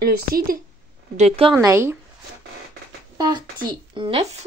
Le Cid de Corneille, partie 9.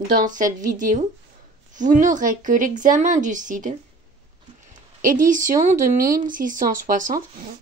Dans cette vidéo, vous n'aurez que l'examen du Cid, édition de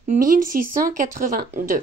1660-1682.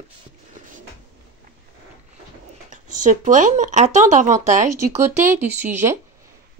Ce poème a tant d'avantages du côté du sujet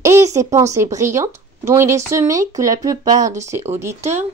et ses pensées brillantes dont il est semé que la plupart de ses auditeurs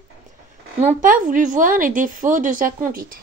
n'ont pas voulu voir les défauts de sa conduite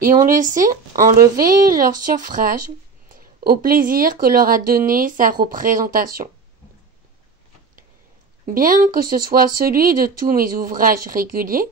et ont laissé enlever leur suffrage au plaisir que leur a donné sa représentation. Bien que ce soit celui de tous mes ouvrages réguliers,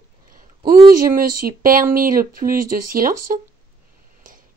où je me suis permis le plus de silence,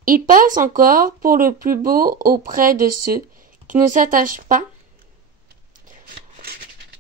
il passe encore pour le plus beau auprès de ceux qui ne s'attachent pas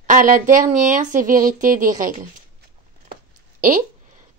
à la dernière sévérité des règles. Et,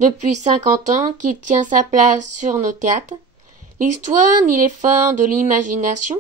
depuis 50 ans qu'il tient sa place sur nos théâtres, l'histoire ni l'effort de l'imagination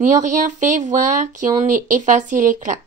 n'y ont rien fait voir qui en ait effacé l'éclat.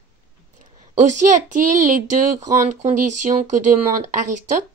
Aussi a-t-il les deux grandes conditions que demande Aristote,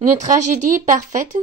une tragédie parfaite,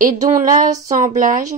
et dont l'assemblage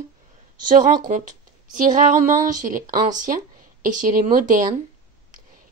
se rencontre si rarement chez les anciens et chez les modernes.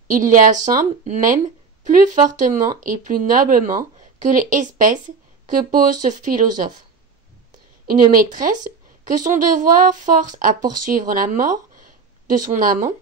Il les assemble même plus fortement et plus noblement que les espèces que pose ce philosophe. Une maîtresse que son devoir force à poursuivre la mort de son amant,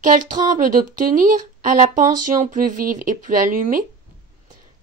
qu'elle tremble d'obtenir à la pension plus vive et plus allumée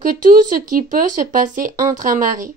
que tout ce qui peut se passer entre un mari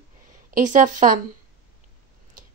et sa femme,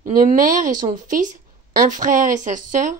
une mère et son fils, un frère et sa sœur,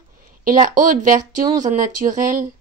et la haute vertu d'un naturel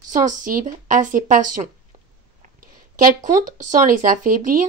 sensible à ses passions, qu'elle compte sans les affaiblir,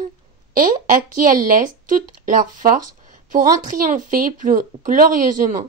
et à qui elle laisse toute leur force pour en triompher plus glorieusement,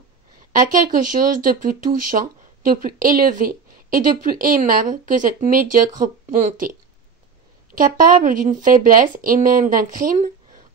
à quelque chose de plus touchant, de plus élevé et de plus aimable que cette médiocre bonté, capable d'une faiblesse et même d'un crime,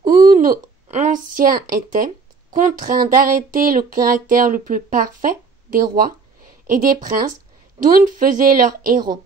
où nos anciens étaient contraints d'arrêter le caractère le plus parfait des rois et des princes d'où ils faisaient leurs héros,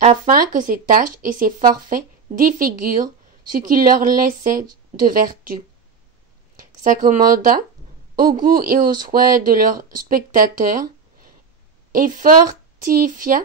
afin que ces tâches et ces forfaits défigurent ce qui leur laissait de vertu, s'accommoda au goût et au souhait de leurs spectateurs, et fortifia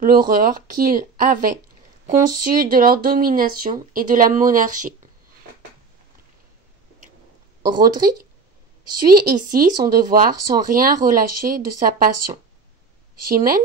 l'horreur qu'ils avaient conçue de leur domination et de la monarchie. Rodrigue suit ici son devoir sans rien relâcher de sa passion. Chimène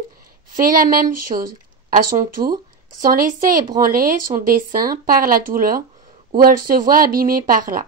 fait la même chose, à son tour, sans laisser ébranler son dessein par la douleur où elle se voit abîmée par là.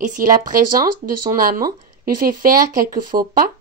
Et si la présence de son amant lui fait faire quelques faux pas,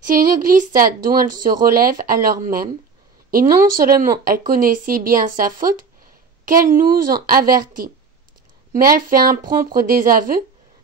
c'est une glissade dont elle se relève à l'heure même, et non seulement elle connaît si bien sa faute qu'elle nous en avertit, mais elle fait un prompt désaveu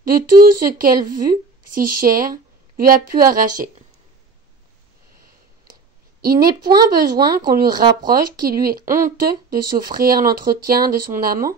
de tout ce qu'elle vue si cher lui a pu arracher. Il n'est point besoin qu'on lui rapproche qu'il lui est honteux de souffrir l'entretien de son amant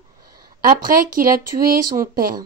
après qu'il a tué son père.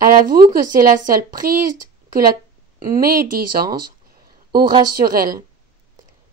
Elle avoue que c'est la seule prise que la médisance aura sur elle.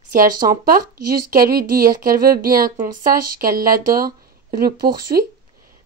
Si elle s'emporte jusqu'à lui dire qu'elle veut bien qu'on sache qu'elle l'adore et le poursuit,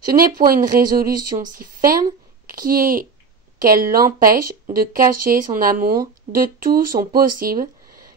ce n'est point une résolution si ferme qu'elle l'empêche de cacher son amour de tout son possible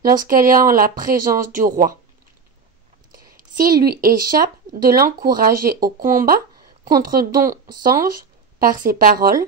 lorsqu'elle est en la présence du roi. S'il lui échappe de l'encourager au combat contre Don Sanche par ses paroles,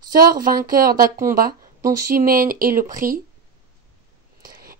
sort vainqueur d'un combat dont Chimène est le prix,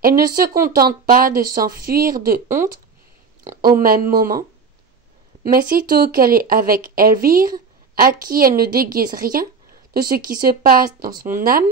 elle ne se contente pas de s'enfuir de honte au même moment, mais sitôt qu'elle est avec Elvire, à qui elle ne déguise rien de ce qui se passe dans son âme,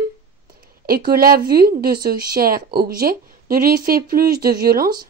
et que la vue de ce cher objet ne lui fait plus de violence,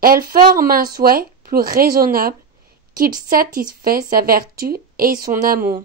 elle forme un souhait plus raisonnable qu'il satisfait sa vertu et son amour,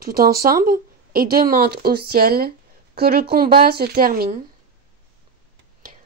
tout ensemble, et demande au ciel que le combat se termine,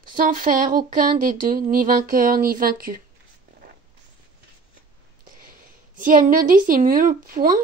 sans faire aucun des deux ni vainqueur ni vaincu. Si elle ne dissimule point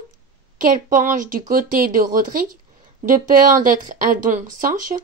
qu'elle penche du côté de Rodrigue, de peur d'être un Don Sanche,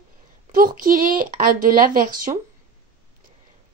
pour qu'il ait à de l'aversion,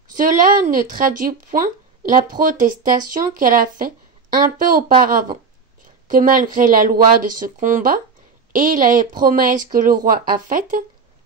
cela ne traduit point la protestation qu'elle a faite un peu auparavant, que malgré la loi de ce combat et la promesse que le roi a faite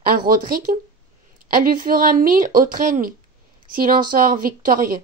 à Rodrigue, elle lui fera 1000 autres ennemis, s'il en sort victorieux.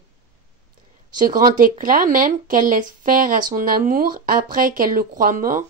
Ce grand éclat même qu'elle laisse faire à son amour après qu'elle le croit mort,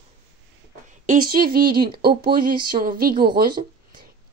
est suivi d'une opposition vigoureuse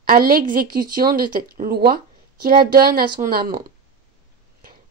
à l'exécution de cette loi qui la donne à son amant.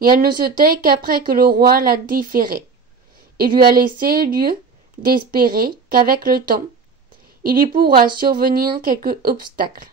Et elle ne se tait qu'après que le roi l'a différée, et lui a laissé lieu d'espérer qu'avec le temps, il y pourra survenir quelque obstacle.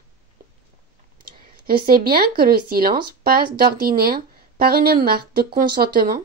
Je sais bien que le silence passe d'ordinaire par une marque de consentement,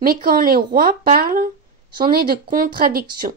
mais quand les rois parlent, c'en est de contradiction.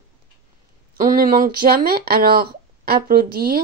On ne manque jamais alors applaudir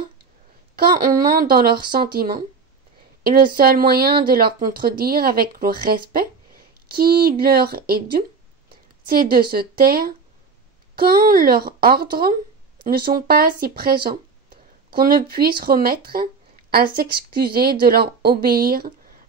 quand on entre dans leurs sentiments, et le seul moyen de leur contredire avec le respect qui leur est dû, c'est de se taire quand leurs ordres ne sont pas si présents qu'on ne puisse remettre à s'excuser de leur obéir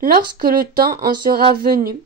lorsque le temps en sera venu,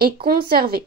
et conserver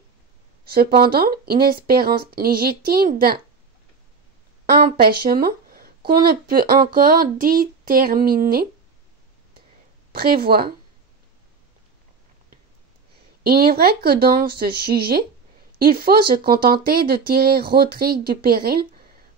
cependant une espérance légitime d'un empêchement qu'on ne peut encore déterminer, prévoir. Il est vrai que dans ce sujet, il faut se contenter de tirer Rodrigue du péril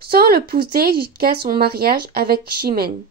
sans le pousser jusqu'à son mariage avec Chimène.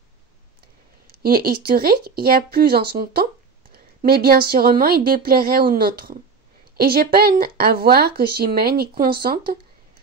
Il est historique, il y a plus en son temps, mais bien sûrement il déplairait aux nôtres. Et j'ai peine à voir que Chimène y consente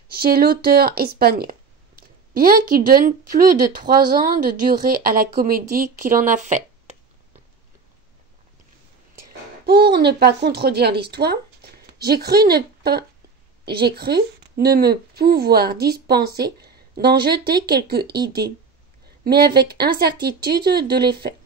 chez l'auteur espagnol, bien qu'il donne plus de 3 ans de durée à la comédie qu'il en a faite. Pour ne pas contredire l'histoire, j'ai cru ne me pouvoir dispenser d'en jeter quelques idées, mais avec incertitude de l'effet.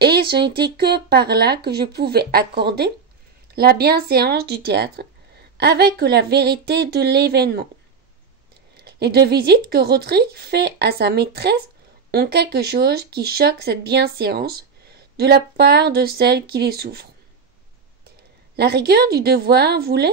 Et ce n'était que par là que je pouvais accorder la bienséance du théâtre avec la vérité de l'événement. Les 2 visites que Rodrigue fait à sa maîtresse ont quelque chose qui choque cette bienséance de la part de celle qui les souffre. La rigueur du devoir voulait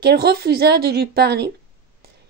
qu'elle refusât de lui parler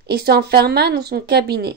et s'enfermât dans son cabinet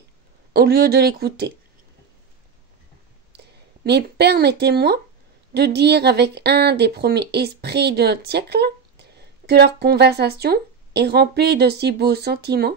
au lieu de l'écouter. Mais permettez-moi de dire avec un des premiers esprits de notre siècle que leur conversation est remplie de si beaux sentiments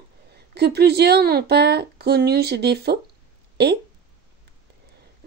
que plusieurs n'ont pas connu ces défauts et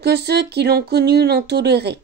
que ceux qui l'ont connu l'ont toléré.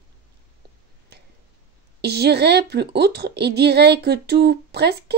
J'irai plus outre et dirai que tout presque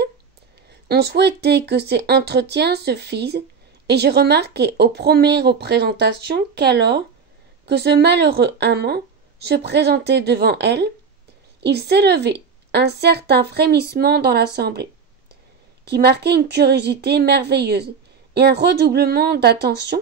ont souhaité que ces entretiens se fissent, et j'ai remarqué aux premières représentations qu'alors que ce malheureux amant se présentait devant elle, il s'élevait un certain frémissement dans l'assemblée, qui marquait une curiosité merveilleuse et un redoublement d'attention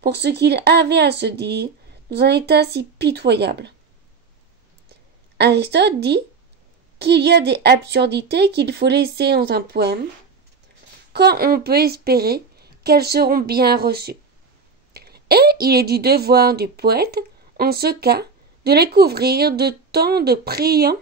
pour ce qu'il avait à se dire dans un état si pitoyable. Aristote dit qu'il y a des absurdités qu'il faut laisser dans un poème, quand on peut espérer qu'elles seront bien reçues. Et il est du devoir du poète, en ce cas, de les couvrir de tant de brillants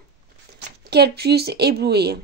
qu'elles puissent éblouir.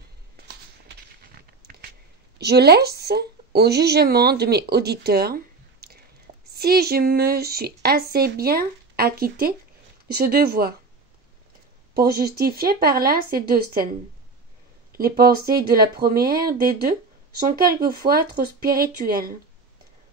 Je laisse au jugement de mes auditeurs si je me suis assez bien acquitté de ce devoir, pour justifier par là ces 2 scènes. Les pensées de la première des 2 sont quelquefois trop spirituelles,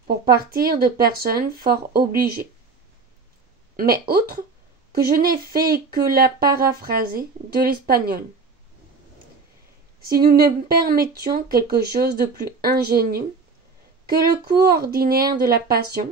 pour partir de personnes fort obligées. Mais outre que je n'ai fait que la paraphraser de l'espagnol, si nous ne permettions quelque chose de plus ingénieux que le cours ordinaire de la passion,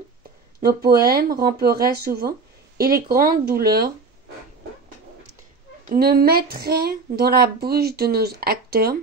nos poèmes ramperaient souvent, et les grandes douleurs ne mettraient dans la bouche de nos acteurs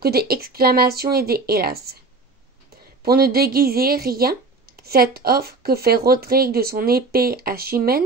que des exclamations et des hélas. Pour ne déguiser rien, cette offre que fait Rodrigue de son épée à Chimène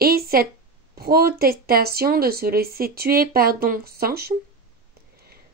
et cette protestation de se laisser tuer par Don Sancho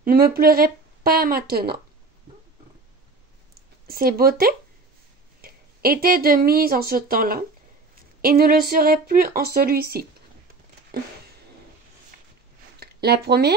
ne me plairaient pas maintenant. Ces beautés étaient de mise en ce temps-là et ne le seraient plus en celui-ci. La première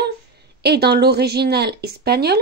est dans l'original espagnol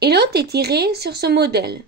et l'autre est tiré sur ce modèle.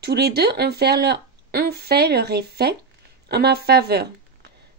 Tous les deux ont fait leur effet en ma faveur,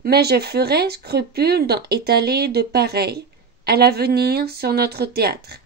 mais je ferai scrupule d'en étaler de pareils à l'avenir sur notre théâtre.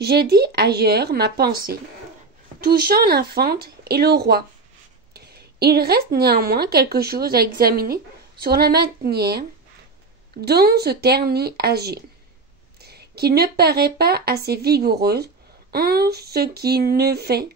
J'ai dit ailleurs ma pensée, touchant l'infante et le roi. Il reste néanmoins quelque chose à examiner sur la manière dont ce ternit agit, qui ne paraît pas assez vigoureuse en ce qui ne fait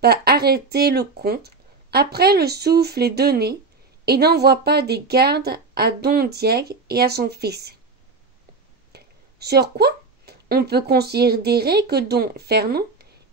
pas arrêter le comte après le souffle est donné et n'envoie pas des gardes à don Diègue et à son fils. Sur quoi on peut considérer que don Fernand,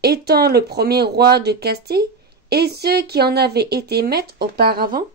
étant le premier roi de Castille, et ceux qui en avaient été maîtres auparavant,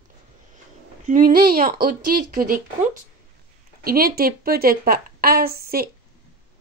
lui n'ayant au titre que des comtes, il n'était peut-être pas assez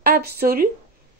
absolu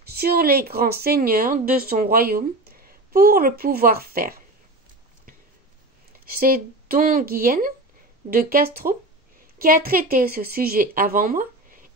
sur les grands seigneurs de son royaume pour le pouvoir faire. C'est don Guienne de Castro qui a traité ce sujet avant moi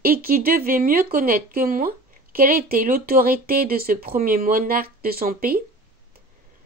et qui devait mieux connaître que moi quelle était l'autorité de ce premier monarque de son pays.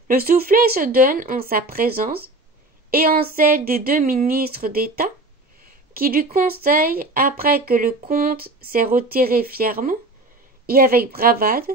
Le soufflet se donne en sa présence et en celle des deux ministres d'État qui lui conseillent, après que le comte s'est retiré fièrement et avec bravade,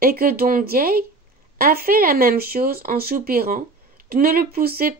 et que don Diègue a fait la même chose en soupirant de ne le pousser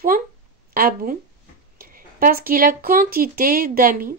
point à bout, parce qu'il a quantité d'amis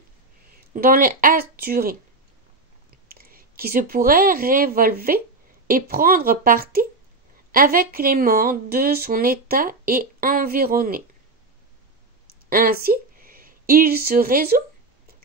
dans les Asturies, qui se pourraient révolver et prendre parti avec les morts de son état et environnés. Ainsi, il se résout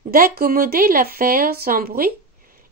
d'accommoder l'affaire sans bruit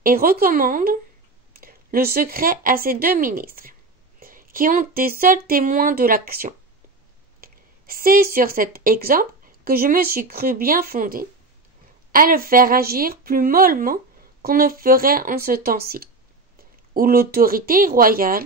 et recommande le secret à ses deux ministres, qui ont été seuls témoins de l'action. C'est sur cet exemple que je me suis cru bien fondé à le faire agir plus mollement qu'on ne ferait en ce temps-ci, où l'autorité royale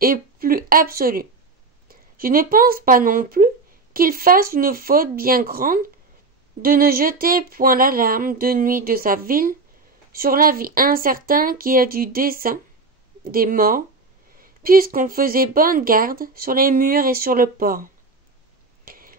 est plus absolue. Je ne pense pas non plus qu'il fasse une faute bien grande de ne jeter point l'alarme de nuit de sa ville sur la vie incertaine qui a du dessein des morts, puisqu'on faisait bonne garde sur les murs et sur le port.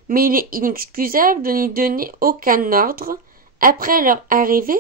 Mais il est inexcusable de n'y donner aucun ordre après leur arrivée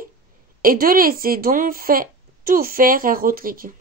et de laisser donc tout faire à Rodrigue.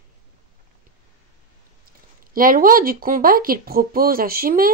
La loi du combat qu'il propose à Chimène,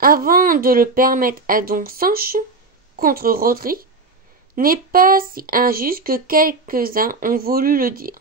avant de le permettre à don Sanche contre Rodrigue, n'est pas si injuste que quelques-uns ont voulu le dire,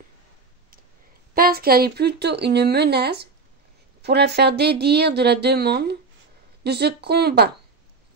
parce qu'elle est plutôt une menace pour la faire dédire de la demande de ce combat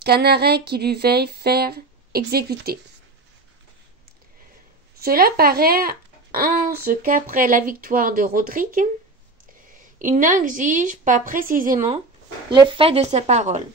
qu'un arrêt qui lui veuille faire exécuter. Cela paraît en ce qu'après la victoire de Rodrigue, il n'exige pas précisément l'effet de ses paroles.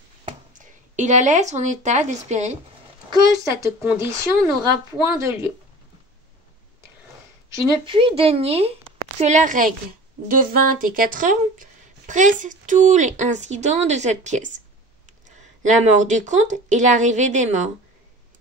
Il a laissé en état d'espérer que cette condition n'aura point de lieu. Je ne puis daigner que la règle de 24 heures presse tous les incidents de cette pièce. La mort du comte et l'arrivée des morts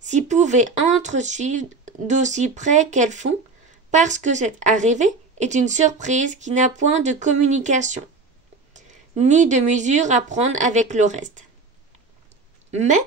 s'y pouvaient entresuivre d'aussi près qu'elles font, parce que cette arrivée est une surprise qui n'a point de communication, ni de mesure à prendre avec le reste. Mais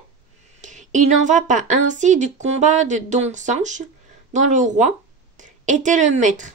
il n'en va pas ainsi du combat de don Sanche, dont le roi était le maître,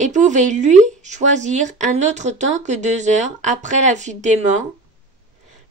et pouvait lui choisir un autre temps que 2 heures après la fuite des morts.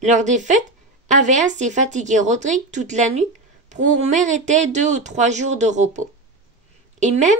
Leur défaite avait assez fatigué Rodrigue toute la nuit pour mériter 2 ou 3 jours de repos. Et même,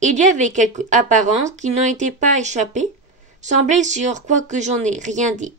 il y avait quelques apparences qui n'en étaient pas échappées, sans blessure, quoique j'en ai rien dit,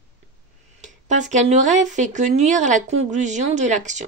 parce qu'elle n'aurait fait que nuire à la conclusion de l'action.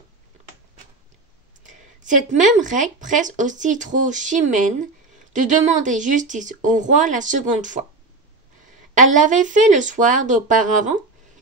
Cette même règle presse aussi trop Chimène de demander justice au roi la seconde fois. Elle l'avait fait le soir d'auparavant,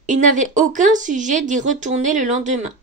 il n'avait aucun sujet d'y retourner le lendemain,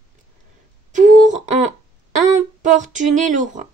pour en importuner le roi,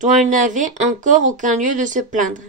dont elle n'avait encore aucun lieu de se plaindre,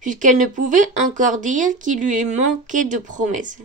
puisqu'elle ne pouvait encore dire qu'il lui manquait de promesses.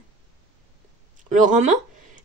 Le roman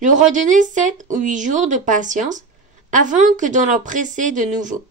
lui redonnait 7 ou 8 jours de patience avant que d'en l'empresser de nouveau.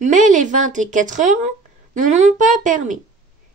Mais les 24 heures ne l'ont pas permis.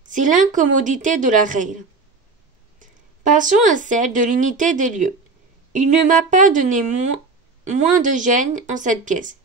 C'est l'incommodité de la règle. Passons à celle de l'unité des lieux. Il ne m'a pas donné moins de gêne en cette pièce.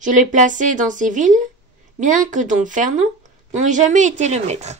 Je l'ai placé dans ces villes, bien que Don Fernand n'en ait jamais été le maître.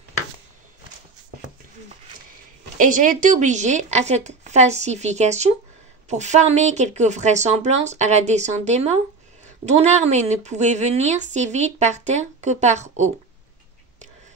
Et j'ai été obligé à cette falsification pour farmer quelque vraisemblance à la descente des morts, dont l'armée ne pouvait venir si vite par terre que par eau.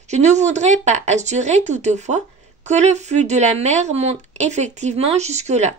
Je ne voudrais pas assurer toutefois que le flux de la mer monte effectivement jusque-là.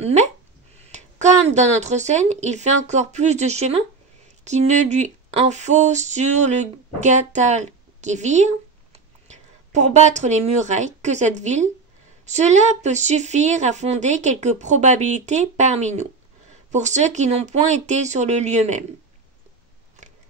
Mais, comme dans notre scène, il fait encore plus de chemin qu'il ne lui en faut sur le Guadalquivir pour battre les murailles que cette ville, cela peut suffire à fonder quelques probabilités parmi nous, pour ceux qui n'ont point été sur le lieu même.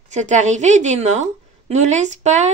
Cette arrivée des morts ne laisse pas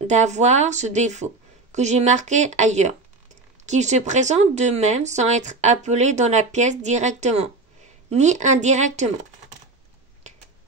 d'avoir ce défaut que j'ai marqué ailleurs, qu'ils se présentent d'eux-mêmes sans être appelés dans la pièce directement, ni indirectement.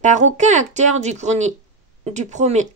Par aucun acteur du premier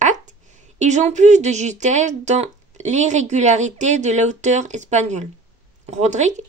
acte, ils ont plus de justesse dans l'irrégularité de l'auteur espagnol. Rodrigue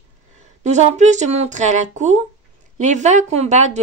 nous en plus de montrer à la cour les vains combats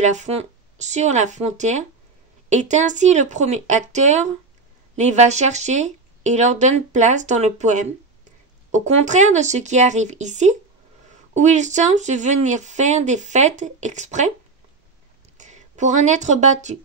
sur la frontière, est ainsi le premier acteur, les va chercher et leur donne place dans le poème, au contraire de ce qui arrive ici, où il semble se venir faire des fêtes exprès pour en être battu,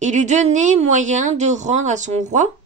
et lui donner moyen de rendre à son roi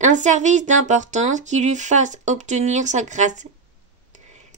un service d'importance qui lui fasse obtenir sa grâce.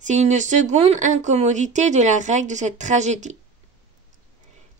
C'est une seconde incommodité de la règle de cette tragédie.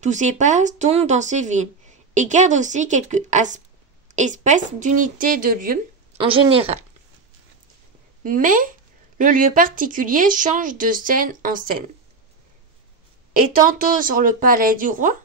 Tout se passe donc dans ces villes, et garde aussi quelques espèces d'unité de lieu en général. Mais le lieu particulier change de scène en scène. Et tantôt sur le palais du roi,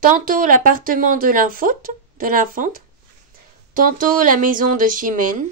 tantôt l'appartement de l'infante, tantôt la maison de Chimène,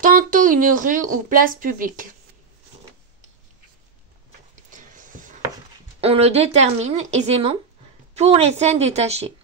tantôt une rue ou place publique. On le détermine aisément pour les scènes détachées.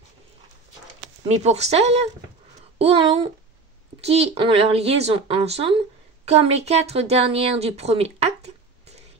Mais pour celles qui ont leur liaison ensemble, comme les 4 dernières du premier acte,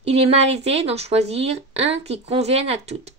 il est malaisé d'en choisir un qui convienne à toutes.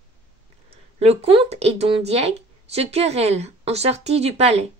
Le comte et Don Diego se querellent en sortie du palais.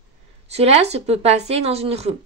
Cela se peut passer dans une rue.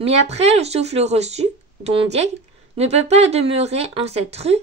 Mais après le souffle reçu, Don Diego ne peut pas demeurer en cette rue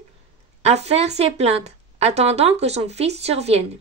à faire ses plaintes, attendant que son fils survienne,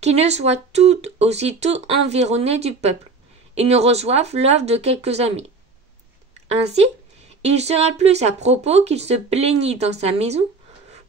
qu'il ne soit tout aussitôt environné du peuple, et ne reçoive l'offre de quelques amis. Ainsi, il sera plus à propos qu'il se plaignit dans sa maison,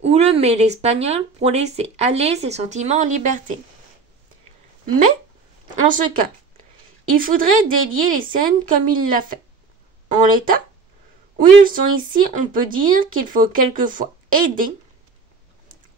où le met l'Espagnol pour laisser aller ses sentiments en liberté. Mais, en ce cas, il faudrait délier les scènes comme il l'a fait. En l'état, où ils sont ici, on peut dire qu'il faut quelquefois aider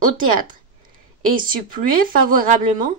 au théâtre et suppléer favorablement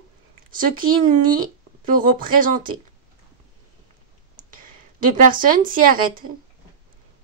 ce qu'il n'y peut représenter. Deux personnes s'y arrêtent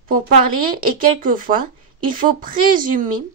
pour parler et quelquefois il faut présumer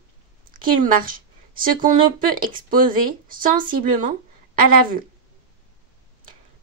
qu'ils marchent, ce qu'on ne peut exposer sensiblement à la vue,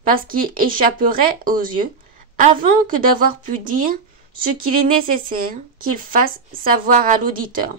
parce qu'il échapperait aux yeux avant que d'avoir pu dire ce qu'il est nécessaire qu'il fasse savoir à l'auditeur.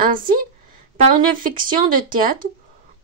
Ainsi, par une fiction de théâtre,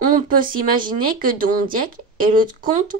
on peut s'imaginer que Don Diego et le comte,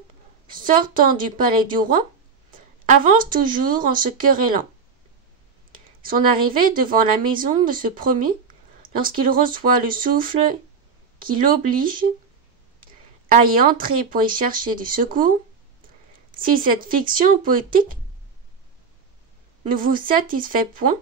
sortant du palais du roi, avancent toujours en se querellant. Son arrivée devant la maison de ce premier, lorsqu'il reçoit le souffle qui l'oblige à y entrer pour y chercher du secours, si cette fiction poétique ne vous satisfait point,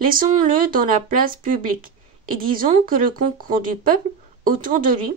laissons-le dans la place publique, et disons que le concours du peuple autour de lui,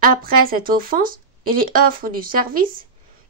après cette offense et les offres du service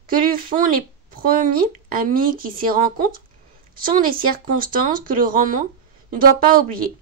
que lui font les premiers amis qui s'y rencontrent, sont des circonstances que le roman ne doit pas oublier.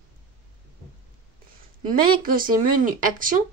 Mais que ces menues actions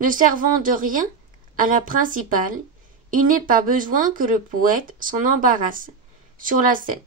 ne servant de rien à la principale, il n'est pas besoin que le poète s'en embarrasse sur la scène.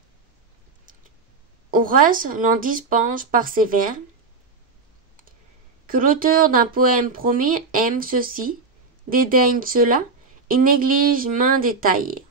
Horace l'en dispense par ses vers, que l'auteur d'un poème promis aime ceci, dédaigne cela et néglige maint détail.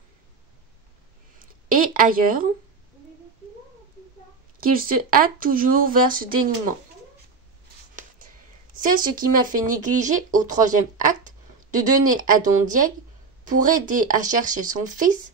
Et ailleurs, qu'il se hâte toujours vers ce dénouement. C'est ce qui m'a fait négliger au 3e acte de donner à Don Diego, pour aider à chercher son fils,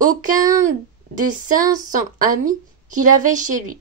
aucun des 500 amis qu'il avait chez lui.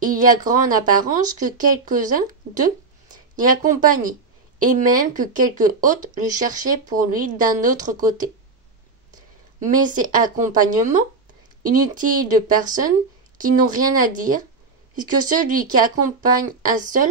Il y a grande apparence que quelques-uns d'eux l'y accompagnaient, et même que quelques autres le cherchaient pour lui d'un autre côté. Mais ces accompagnements, inutiles de personnes qui n'ont rien à dire, puisque celui qui accompagne a seul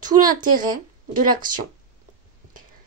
tout l'intérêt de l'action.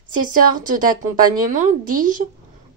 Ces sortes d'accompagnements, dis-je,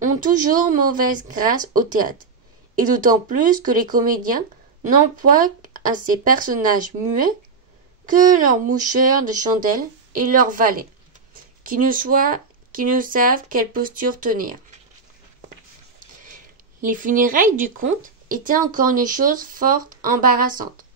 ont toujours mauvaise grâce au théâtre, et d'autant plus que les comédiens n'emploient à ces personnages muets que leurs moucheurs de chandelle et leurs valets, qui ne savent quelle posture tenir. Les funérailles du comte étaient encore une chose fort embarrassante,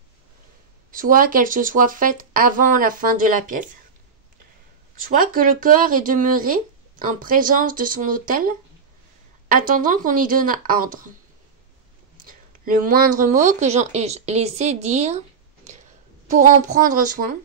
soit qu'elles se soient faites avant la fin de la pièce, soit que le corps est demeuré en présence de son hôtel, attendant qu'on y donnât ordre. Le moindre mot que j'en eusse laissé dire, pour en prendre soin,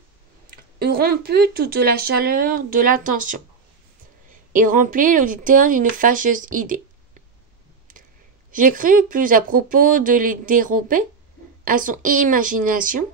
eût rompu toute la chaleur de l'attention, et rempli l'auditeur d'une fâcheuse idée. J'ai cru plus à propos de les dérober à son imagination,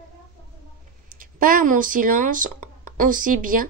par mon silence aussi bien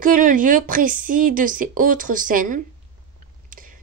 que le lieu précis de ces autres scènes,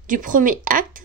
du 1er acte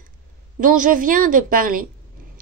dont je viens de parler,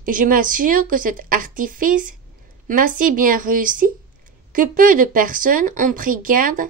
et je m'assure que cet artifice m'a si bien réussi que peu de personnes ont pris garde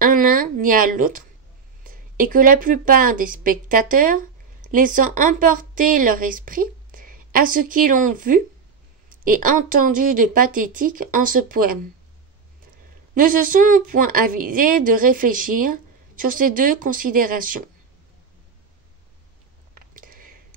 à l'un ni à l'autre, et que la plupart des spectateurs, laissant emporter leur esprit à ce qu'ils ont vu et entendu de pathétique en ce poème, ne se sont point avisés de réfléchir sur ces deux considérations.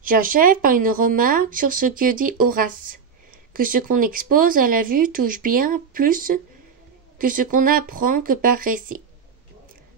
J'achève par une remarque sur ce que dit Horace, que ce qu'on expose à la vue touche bien plus que ce qu'on apprend que par récit.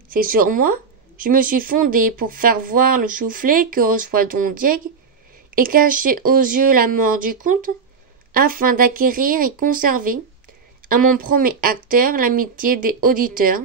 C'est sur moi, je me suis fondé pour faire voir le soufflet que reçoit Don Diego et cacher aux yeux la mort du comte, afin d'acquérir et conserver à mon premier acteur l'amitié des auditeurs,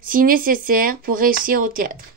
si nécessaire pour réussir au théâtre.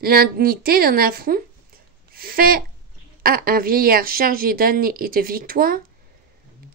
L'indignité d'un affront fait à un vieillard chargé d'années et de victoires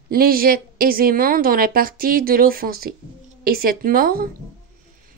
les jette aisément dans la partie de l'offensé. Et cette mort,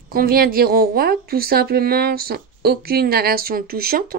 qu'on vient dire au roi, tout simplement sans aucune narration touchante,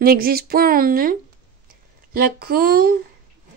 n'existe point en eux la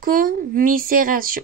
commisération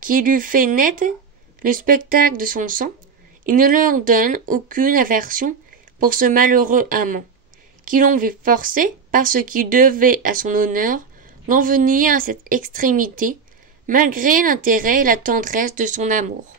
qui lui fait naître le spectacle de son sang, et ne leur donne aucune aversion pour ce malheureux amant, qui l'ont vu forcer, parce qu'il devait à son honneur, d'en venir à cette extrémité, malgré l'intérêt et la tendresse de son amour.